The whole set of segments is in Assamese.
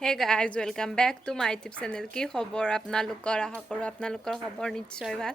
Hey guys, welcome back to my YouTube channel. কি খবৰ আপোনালোকৰ? আশা কৰোঁ আপোনালোকৰ খবৰ নিশ্চয় ভাল।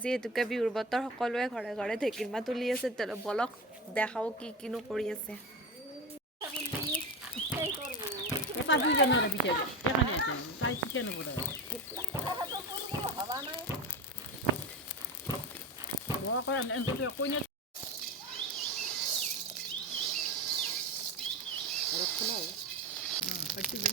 যিহেতুকে বিহুৰ বতৰ সকলোৱে ঘৰে ঘৰে ঢেঁকীৰ মাত তুলি আছে, বলক দেখাও কি কিনো কৰি আছে।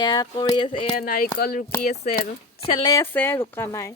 এয়া কৰি আছে, এয়া নাৰিকল ৰুকি আছে আৰু চেলাই আছে, ৰুকা নাই।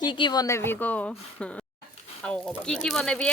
কি বনাবি ক? কি বনাবি?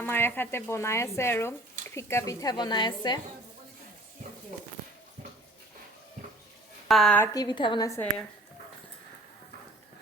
আমাৰ এখাতে বনাই আছে আৰু ফিকা পিঠা বনাই আছে। কি পিঠা বনাইছে?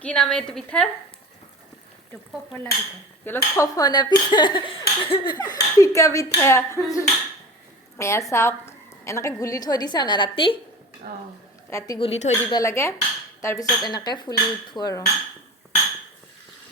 কি নাম এইটো পিঠাৰ? ফফলা পিঠা। ফিকা পিঠা। এয়া চাওক, এনেকৈ গুলি থৈ দিছে না ৰাতি গুলি থৈ দিব লাগে, তাৰপিছত এনেকৈ ফুলি উঠো আৰু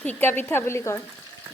ফিকা পিঠা বুলি কয়।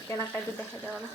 কেনেকৈ দেখাই দিব না,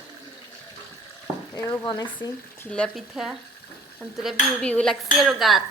এও বনাইছি ঢিলা পিঠা। তোৰে বিহু বিহু লাগছি আৰু গাত।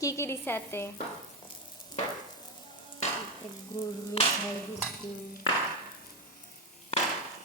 কি দিছে ইয়াতে? গুড় মিঠাই দিছোঁ,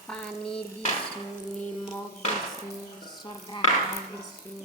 পানী দিছোঁ, নিমখ দিছোঁ, চদা দিছোঁ।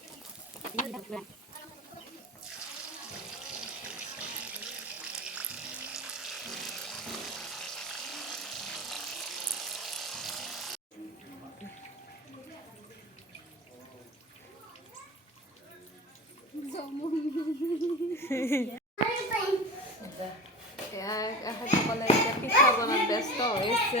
সকলে এতিয়া পিঠা বনাত ব্যস্ত হৈছে।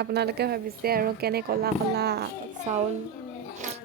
আপোনালোকে ভাবিছে আৰু কেনে ক'লা ক'লা চাউল,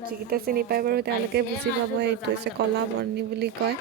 যিকেইটা চিনি পায় বাৰু তেওঁলোকে বুজি পাব, এইটো হৈছে ক'লা বৰ্ণি বুলি কয়।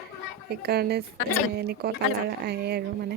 সেইকাৰণে এনেকুৱা কালাৰ আহে আৰু মানে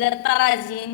Letarajin.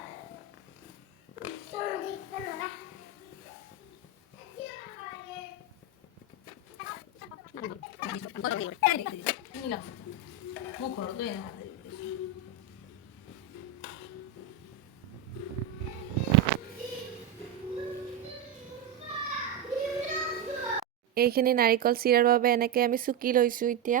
এইখিনি নাৰিকল চিৰাৰ বাবে এনেকৈ আমি চুকি লৈছোঁ। এতিয়া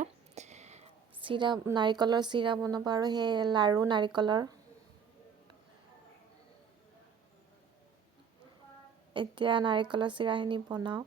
নাৰিকলৰ চিৰা বনাব, আৰু সেই লাৰু নাৰিকলৰ। এতিয়া নাৰিকলৰ চিৰাখিনি বনাওঁ।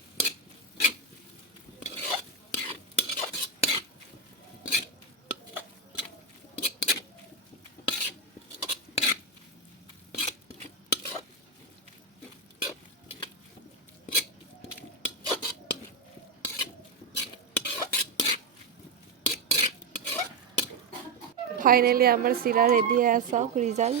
ফাইনেলি আমাৰ চিৰা ৰেডি হৈ চাওক ৰিজাল্ট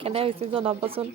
কেনে হৈছে জনাবচোন।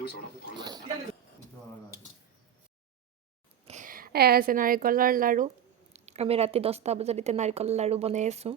এয়া আছে নাৰিকলৰ লাড়ু। আমি ৰাতি 10টা বজাত এতিয়া নাৰিকলৰ লাড়ু বনাই আছোঁ।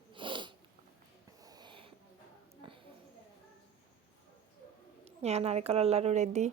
এয়া নাৰিকলৰ লাড়ু ৰেডি।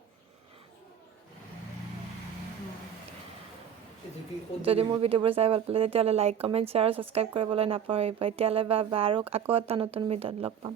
যদি মোৰ ভিডিঅ'বোৰ চাই ভাল পালে তেতিয়াহ'লে লাইক, কমেণ্ট, শ্বেয়াৰ আৰু ছাবস্ক্ৰাইব কৰিবলৈ নাপাহৰিব। এতিয়ালৈ বা আৰু আকৌ এটা নতুন ভিডিঅ'ত লগ পাম।